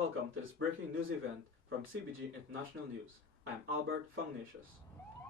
Welcome to this breaking news event from CBG International News. I am Albert Fungnatius.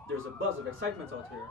There's a buzz of excitement out here,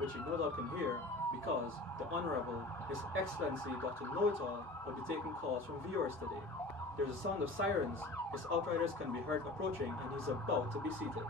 which you no doubt can hear because the Honorable His Excellency Dr. Know-It-All will be taking calls from viewers today. There's a sound of sirens, his outriders can be heard approaching, and he's about to be seated.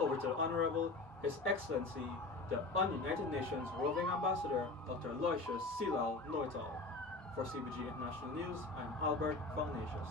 Over to the Honorable His Excellency, the United Nations Roving Ambassador, Dr. Aloysius Silal Know-It-All. For CBG International News, I'm Albert Fungnatius.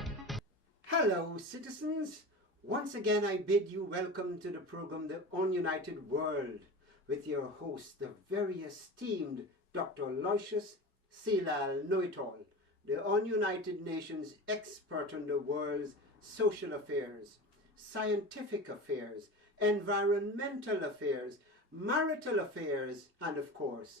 Hello citizens, once again I bid you welcome to the program The Ununited World with your host, the very esteemed Dr. Aloysius Silal Know-It-All, the Ununited Nations expert on the world's social affairs, scientific affairs, environmental affairs, marital affairs, and of course,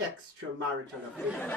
extramarital affairs.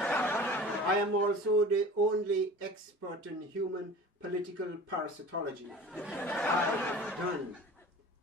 I am also the only expert in human political parasitology. I have done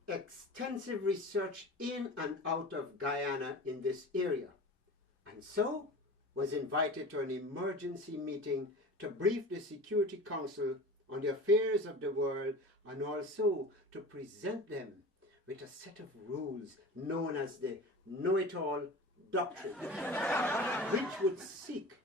extensive research in and out of Guyana in this area, and so was invited to an emergency meeting to brief the Security Council on the affairs of the world and also to present them with a set of rules known as the Know-It-All Doctrine, which would seek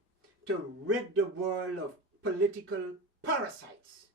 to rid the world of political parasites.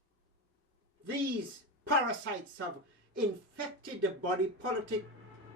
These parasites have infected the body politic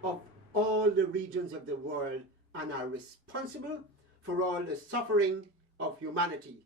of all the regions of the world and are responsible for all the suffering of humanity.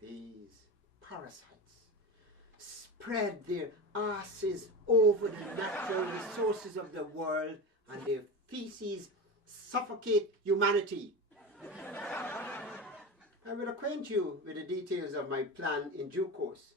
These parasites spread their asses over the natural resources of the world, and their feces suffocate humanity. I will acquaint you with the details of my plan in due course,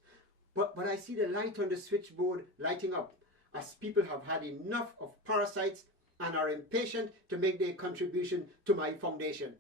but I see the light on the switchboard lighting up as people have had enough of parasites and are impatient to make their contribution to my foundation.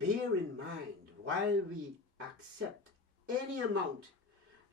Bear in mind, while we accept any amount,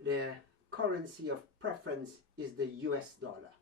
the currency of preference is the US dollar.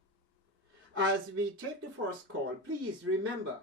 As we take the first call, please remember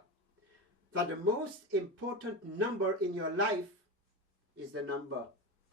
that the most important number in your life is the number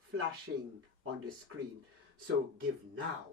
flashing on the screen. So give now,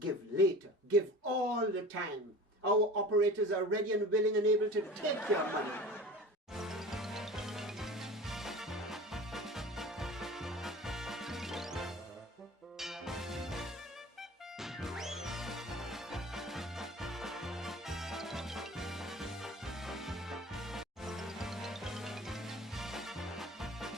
give later, give all the time. Our operators are ready and willing and able to take your money.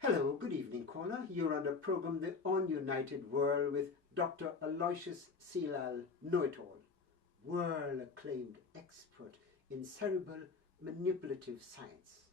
Hello, good evening caller. You're on the program The Ununited World with Dr. Aloysius Silal Know-It-All, world-acclaimed expert in cerebral manipulative science.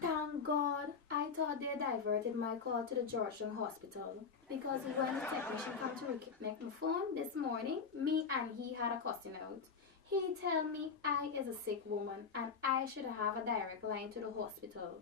Thank God, I thought they diverted my call to the Georgetown Hospital, because when the technician came to reconnect my phone this morning, me and he had a cussing out. He tell me I is a sick woman and I should have a direct line to the hospital.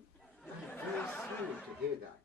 I'm very sorry to hear that.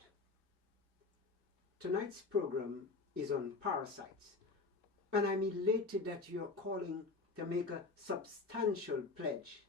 Tonight's program is on parasites, and I'm elated that you're calling to make a substantial pledge.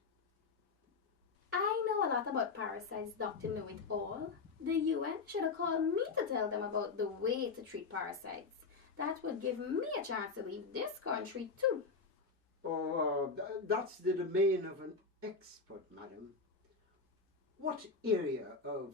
I know a lot about parasites, Dr. Know-It-All. The UN should have called me to tell them about the way to treat parasites. That would give me a chance to leave this country too. Oh, that's the domain of an expert, madam. What area of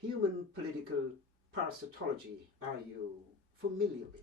human political parasitology are you familiar with?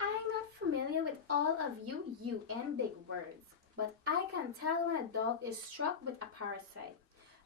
I'm not familiar with all of you UN big words, but I can tell when a dog is struck with a parasite.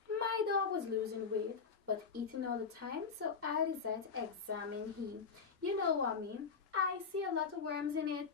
My dog was losing weight, but eating all the time, so I decided to examine him. You know what I mean? I see a lot of worms in it.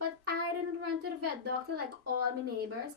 But I didn't run to the vet doctor like all my neighbors.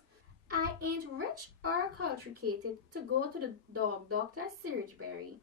I ain't rich or cultivated to go to the dog doctor at Sirgeberry.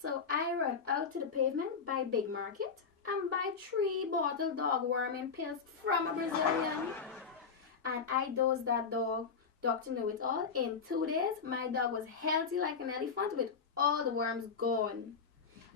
So I run out to the pavement by Big Market and buy 3 bottle dog worming pills from a Brazilian. And I dosed that dog, Dr. Know-It-All. In 2 days, my dog was healthy like an elephant with all the worms gone.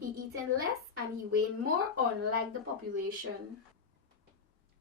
He eating less and he weighing more, unlike the population.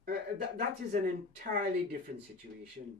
That is an entirely different situation.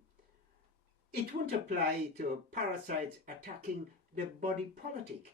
It won't apply to parasites attacking the body politic.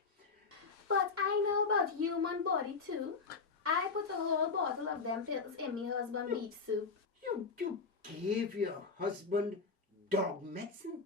But I know about human body too. I put a whole bottle of them pills in me husband beef soup. You gave your husband dog medicine?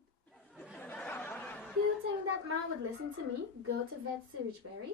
You think that man would listen to me? Go to vet Surgeberry?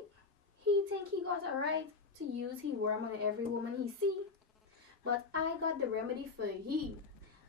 He think he got a right to use he worm on every woman he see. But I got the remedy for he.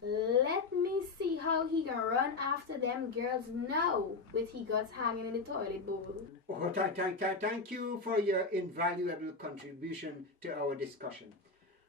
Let me see how he can run after them girls now with he guts hanging in the toilet bowl. Oh, thank you for your invaluable contribution to our discussion.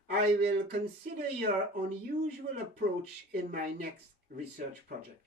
I will consider your unusual approach in my next research project.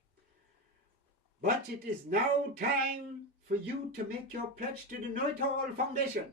But it is now time for you to make your pledge to the Know-It-All Foundation.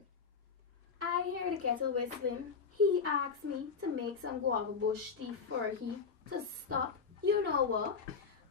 I hear the kettle whistling. He asked me to make some guava bush tea for he to stop. You know what?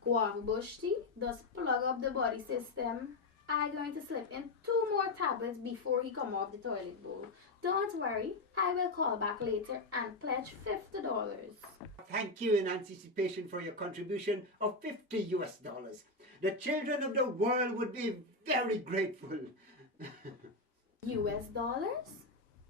Guava bush tea does plug up the body system. I'm going to slip in 2 more tablets before he come off the toilet bowl. Don't worry, I will call back later and pledge $50. Thank you in anticipation for your contribution of $50 US. The children of the world would be very grateful. US dollars?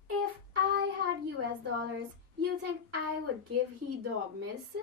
If I had US dollars, you think I would give he dog medicine?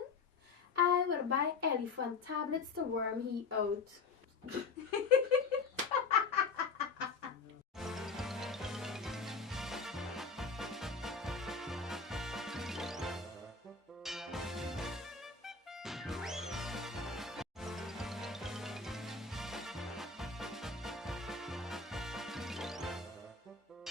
I would buy elephant tablets to worm he out.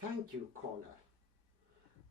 Thank you, caller.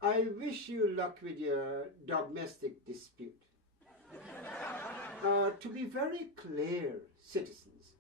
I wish you luck with your domestic dispute. To be very clear, citizens,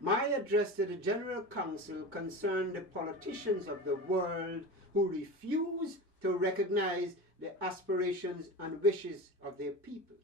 my address to the General Council concerned the politicians of the world who refuse to recognize the aspirations and wishes of their people.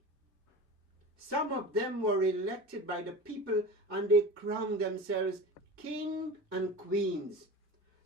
Some of them were elected by the people and they crowned themselves king and queens,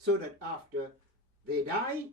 so that after they die,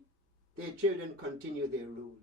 their children continue their rule.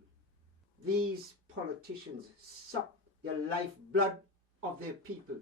These politicians suck the lifeblood of their people.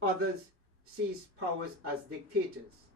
Others seize powers as dictators.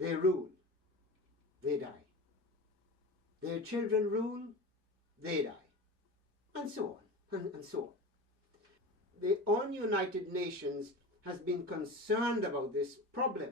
They rule, they die. Their children rule, they die. And so on, and so on. The United Nations has been concerned about this problem.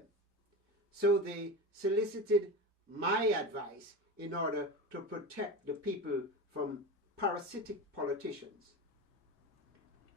So they solicited my advice in order to protect the people from parasitic politicians.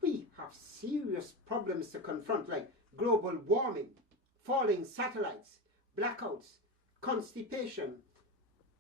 We have serious problems to confront, like global warming, falling satellites, blackouts, constipation,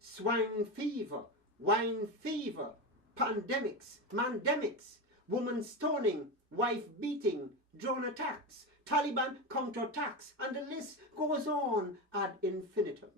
swine fever, wine fever, pandemics, mandemics, woman stoning, wife beating, drone attacks, Taliban counterattacks, and the list goes on ad infinitum.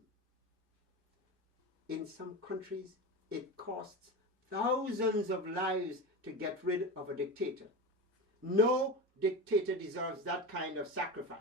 In some countries, it costs thousands of lives to get rid of a dictator. No dictator deserves that kind of sacrifice.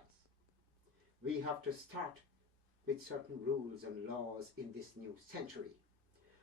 We have to start with certain rules and laws in this new century.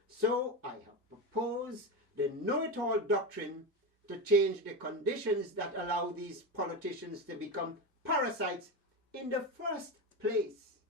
So I have proposed the Know-It-All Doctrine to change the conditions that allow these politicians to become parasites in the first place.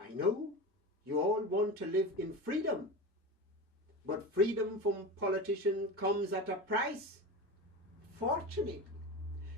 I know you all want to live in freedom, but freedom from politicians comes at a price. Fortunately,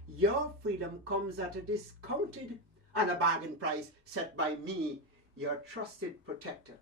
your freedom comes at a discounted and a bargain price set by me, your trusted protector.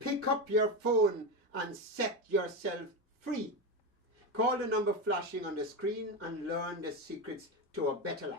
Pick up your phone and set yourself free. Call the number flashing on the screen and learn the secrets to a better life.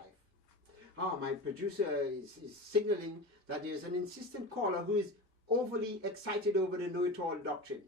My producer is signaling that there's an insistent caller who is overly excited over the Know-It-All Doctrine.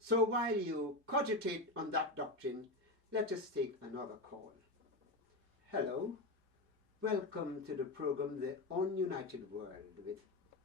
So while you cogitate on that doctrine, let us take another call. Hello. Welcome to the program The Ununited World with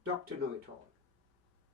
Dr. Know-It-All.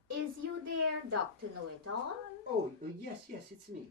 Is you there, Dr. Know-It-All? Oh, yes, it's me.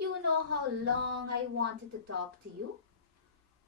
You know how long I wanted to talk to you.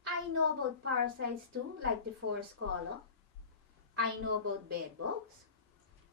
I know about parasites too, like the forest caller. I know about bed bugs.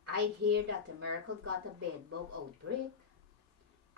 I hear that America got a bed bug outbreak.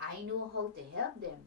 I know how to help them,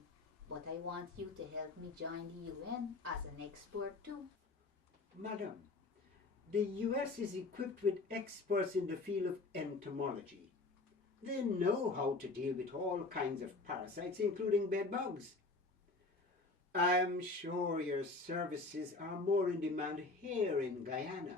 but I want you to help me join the UN as an expert too. Madam, the US is equipped with experts in the field of entomology. They know how to deal with all kinds of parasites, including bedbugs. I'm sure your services are more in demand here in Guyana,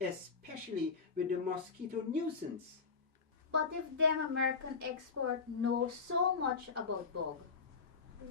especially with the mosquito nuisance. But if them American expert know so much about bug,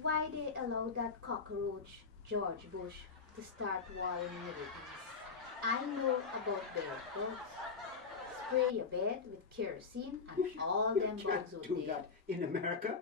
why they allow that cockroach George Bush to start war in Middle East? I know about bed bugs. Spray your bed with kerosene and all them You bugs can't would do dead. that in America.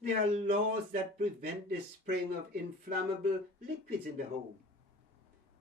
There are laws that prevent the spraying of inflammable liquids in the home.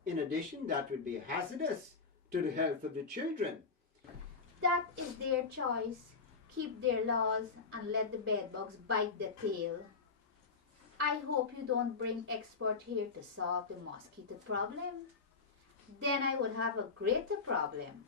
In addition, that would be hazardous to the health of the children. That is their choice. Keep their laws and let the bedbugs bite the tail. I hope you don't bring expert here to solve the mosquito problem. Then I would have a greater problem.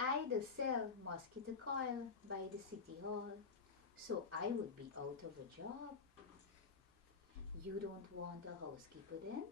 I do sell mosquito coil by the city hall, so I would be out of a job. You don't want a housekeeper then?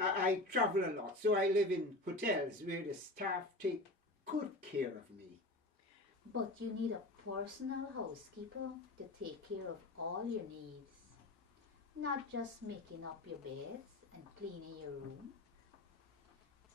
I travel a lot, so I live in hotels where the staff take good care of me. But you need a personal housekeeper to take care of all your needs. Not just making up your beds and cleaning your room.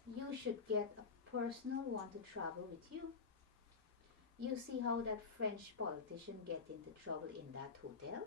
You should get a personal one to travel with you. You see how that French politician get into trouble in that hotel?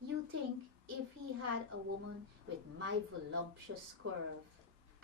You think if he had a woman with my voluptuous curve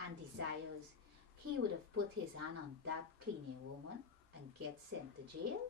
and desires, he would have put his hand on that cleaning woman and get sent to jail?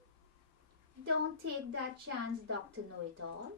Don't take that chance, Dr. Know-It-All.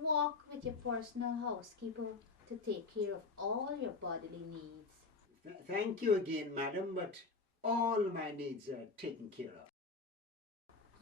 Walk with your personal housekeeper to take care of all your bodily needs. Thank you again, madam, but all my needs are taken care of.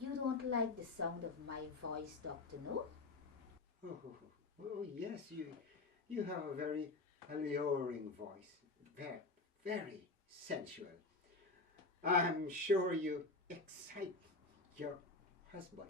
You don't like the sound of my voice, Dr. No? Oh, yes, you have a very alluring voice. Very, very sensual. I'm sure you excite your husband.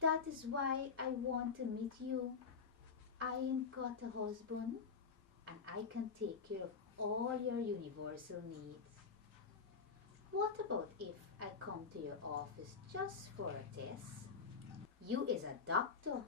That is why I want to meet you. I ain't got a husband, and I can take care of all your universal needs. What about if I come to your office just for a test? You is a doctor.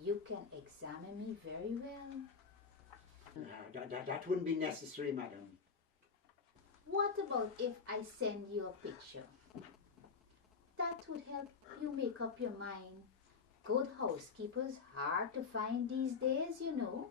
You can examine me very well. That wouldn't be necessary, madam. What about if I send you a picture? That would help you make up your mind. Good housekeepers hard to find these days, you know.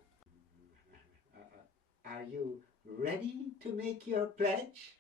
Are you ready to make your pledge?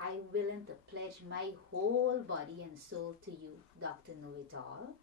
I'm willing to pledge my whole body and soul to you, Dr. Know-It-All.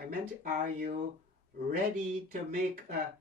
I meant, are you ready to make a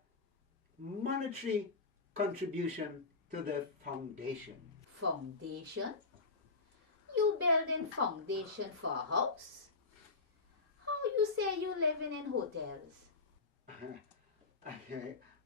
monetary contribution to the foundation? Foundation? You building foundation for a house? How you say you living in hotels?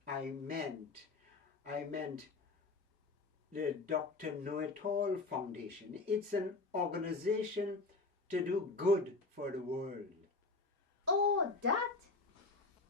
I meant the Dr. Know-It-All Foundation. It's an organization to do good for the world. Oh, that?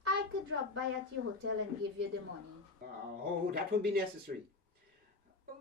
I could drop by at your hotel and give you the money. Oh, that won't be necessary.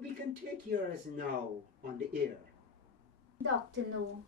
We can take yours now on the air. Dr. No,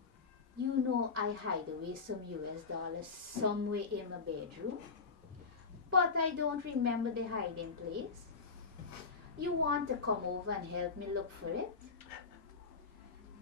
you know I hide away some US dollars somewhere in my bedroom. But I don't remember the hiding place. You want to come over and help me look for it?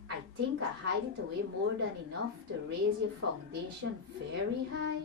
I think I hide it away more than enough to raise your foundation very high.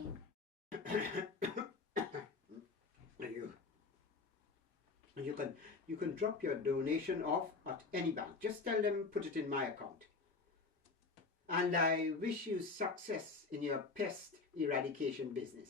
You can drop your donation off at any bank. Just tell them put it in my account. And I wish you success in your pest eradication business.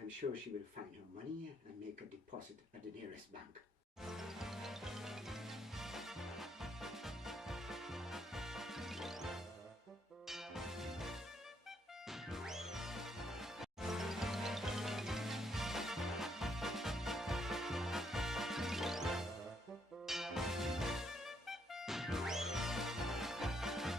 I'm sure she will find her money and make a deposit at the nearest bank.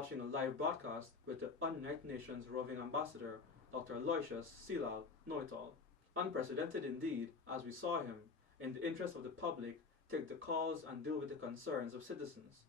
watching a live broadcast with the United Nations roving ambassador, Dr. Aloysius Silal Know-it-all. Unprecedented indeed, as we saw him, in the interest of the public, take the calls and deal with the concerns of citizens.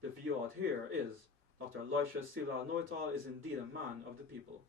The view out here is Dr. Aloysius Silal Know-it-all is indeed a man of the people.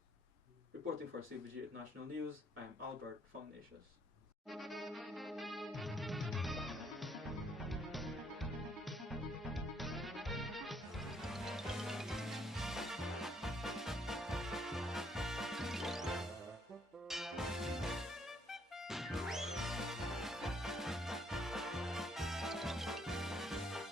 Reporting for CBG International News, I am Albert Fungnatius.